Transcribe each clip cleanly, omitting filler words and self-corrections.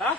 啊？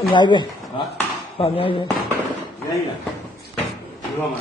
အများကြီးပဲဟာအများကြီးပဲအများကြီးလားဒီတော့မှ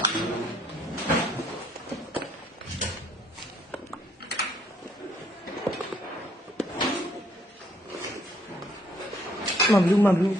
မဘလူး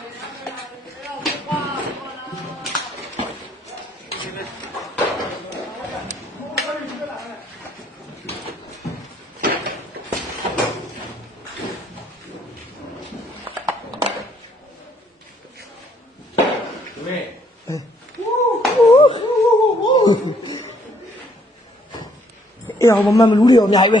အေးအောင်မမလူးတွေရောအများကြီးပဲ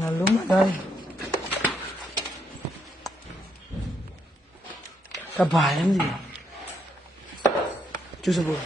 ငါလုံးမတိုင်းကဘာလဲမသိဘူးကျူစဘူး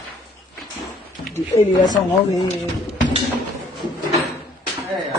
ဒီအေးလေးရဆောင်အောင်လေအဲ့ရ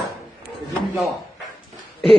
ဒီမီတော့အေး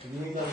ဒီမီတော့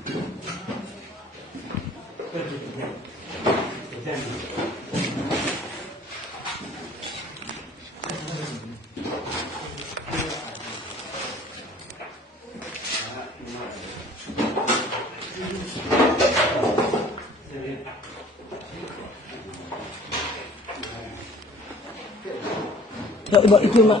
Ya, iba itu mak.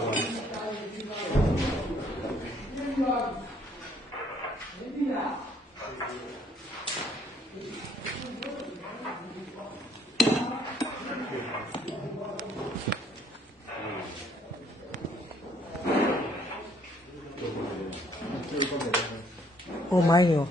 Oh my god.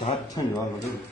다 천이 와 가지고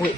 Wait.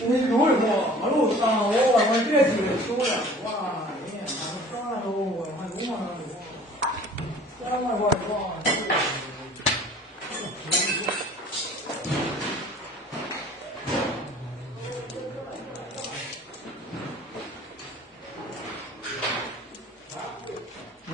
Ini dulu mau, malu sama orang orang dia sih dulu ya, wah ini sama dulu, malu malu, sama wah.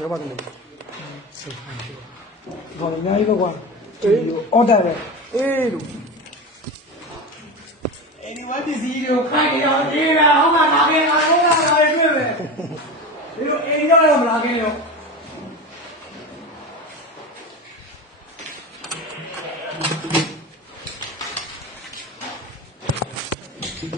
Các bạn mình rồi ngay các bạn order này ê đủ ကိုခိုင်းနေတော့ဒီကဟောမှာလာခင်ငါလုံးလာတာတွေ့ပဲဒီလိုအိမ်ရောက်တော့မလာခင်ရော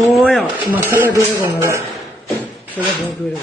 哦呀，妈，吃了多少个了？吃了多少个？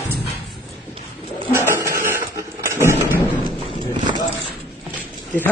你看。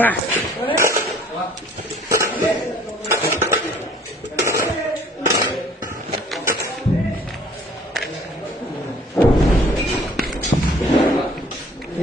哦，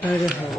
那个好过，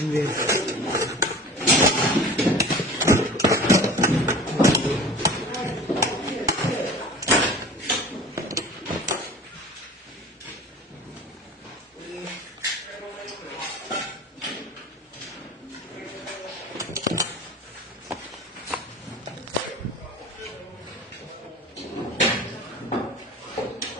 有点。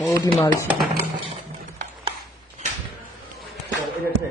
哦，ဒီမှာရှိတယ်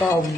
ကောင်း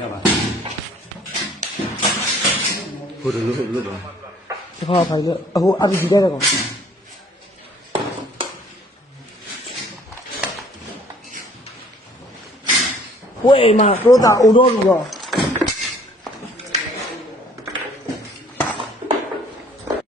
ရပါဘုရားလို့ပါဒီခေါက်ဖိုင်လို့အခုအပီဒီတဲ့ကောင်ဝေးမှာပရိုတာအိုတော့လူတော့